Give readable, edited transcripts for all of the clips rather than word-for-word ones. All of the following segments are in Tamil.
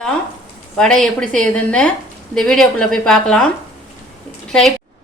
வடை எப்படி செய்யுதுன்னு இந்த வீடியோக்குள்ளே போய் பார்க்கலாம்.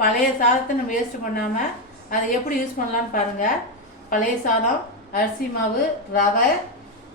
பழைய சாதத்தை நம்ம வேஸ்ட் பண்ணாமல் அதை எப்படி யூஸ் பண்ணலான்னு பாருங்கள். பழைய சாதம், அரிசி மாவு, ரவை,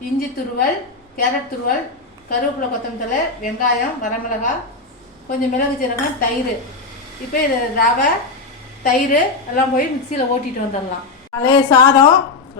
இஞ்சி துருவல், கேரட் துருவல், கருவேப்பிலை, கொத்தமல்லி, வெங்காயம், வரமிளகாய், கொஞ்சம் மிளகு சீரகம், தயிர். இப்போ இது ரவை, தயிர் எல்லாம் போய் மிக்சியில் ஓட்டிகிட்டு வந்துடலாம். பழைய சாதம்,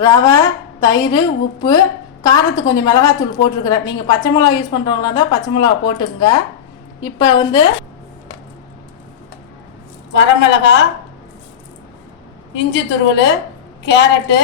ரவை, தயிர், உப்பு, காரத்துக்கு கொஞ்சம் மிளகாத்தூள் போட்டிருக்கிறேன். நீங்கள் பச்சை மிளகா யூஸ் பண்ணுறவங்களா தான் பச்சை மிளகா போட்டுங்க. இப்போ வரமிளகா, இஞ்சி துருவல், கேரட்டு,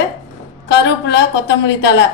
கருவேப்பிலை, கொத்தமல்லி தழை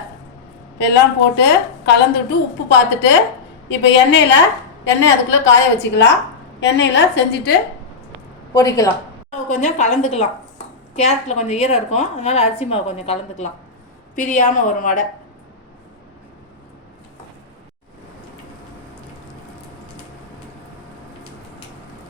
எல்லாம் போட்டு கலந்துவிட்டு உப்பு பார்த்துட்டு இப்போ எண்ணெய் அதுக்குள்ளே காய வச்சுக்கலாம். எண்ணெயில் செஞ்சுட்டு பொரிக்கலாம். கொஞ்சம் கலந்துக்கலாம். கேரட்டில் கொஞ்சம் ஈரம் இருக்கும், அதனால் அரிசி மாவு கொஞ்சம் கலந்துக்கலாம். பிரியாமல் வரும் வடை.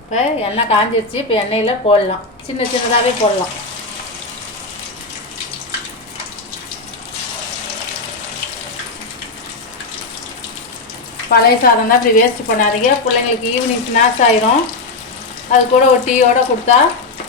இப்போ எண்ணெய் காஞ்சிருச்சு. இப்போ எண்ணெயில் போடலாம். சின்னதாகவே போடலாம். பழைய சாதம் தான் இப்படி வேஸ்ட் பண்ணாதீங்க. பிள்ளைங்களுக்கு ஈவினிங் ஸ்நாக்ஸ் ஆயிரும். அது கூட ஒரு டீயோடு கொடுத்தா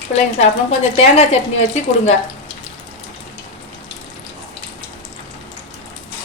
பிள்ளைங்க சாப்பிடணும். கொஞ்சம் தேங்காய் சட்னி வச்சு கொடுங்க.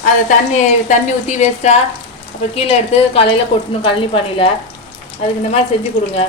அதை தண்ணி ஊற்றி வேஸ்ட்டாக அப்புறம் கீழே எடுத்து காலையில் கொட்டணும் கழனி பானையில். அதுக்கு இந்த மாதிரி செஞ்சு கொடுங்க.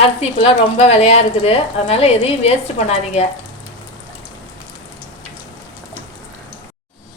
அரிசி இப்போலாம் ரொம்ப விலையாக இருக்குது, அதனால் எதையும் வேஸ்ட் பண்ணாதீங்க.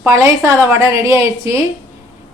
பழைய சாத வடை ரெடி ஆயிடுச்சு.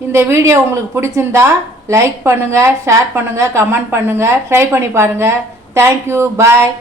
இந்த வீடியோ உங்களுக்கு பிடிச்சிருந்தா லைக் பண்ணுங்கள், ஷேர் பண்ணுங்கள், கமெண்ட் பண்ணுங்கள், ட்ரை பண்ணி பாருங்கள். தேங்க்யூ, பாய்.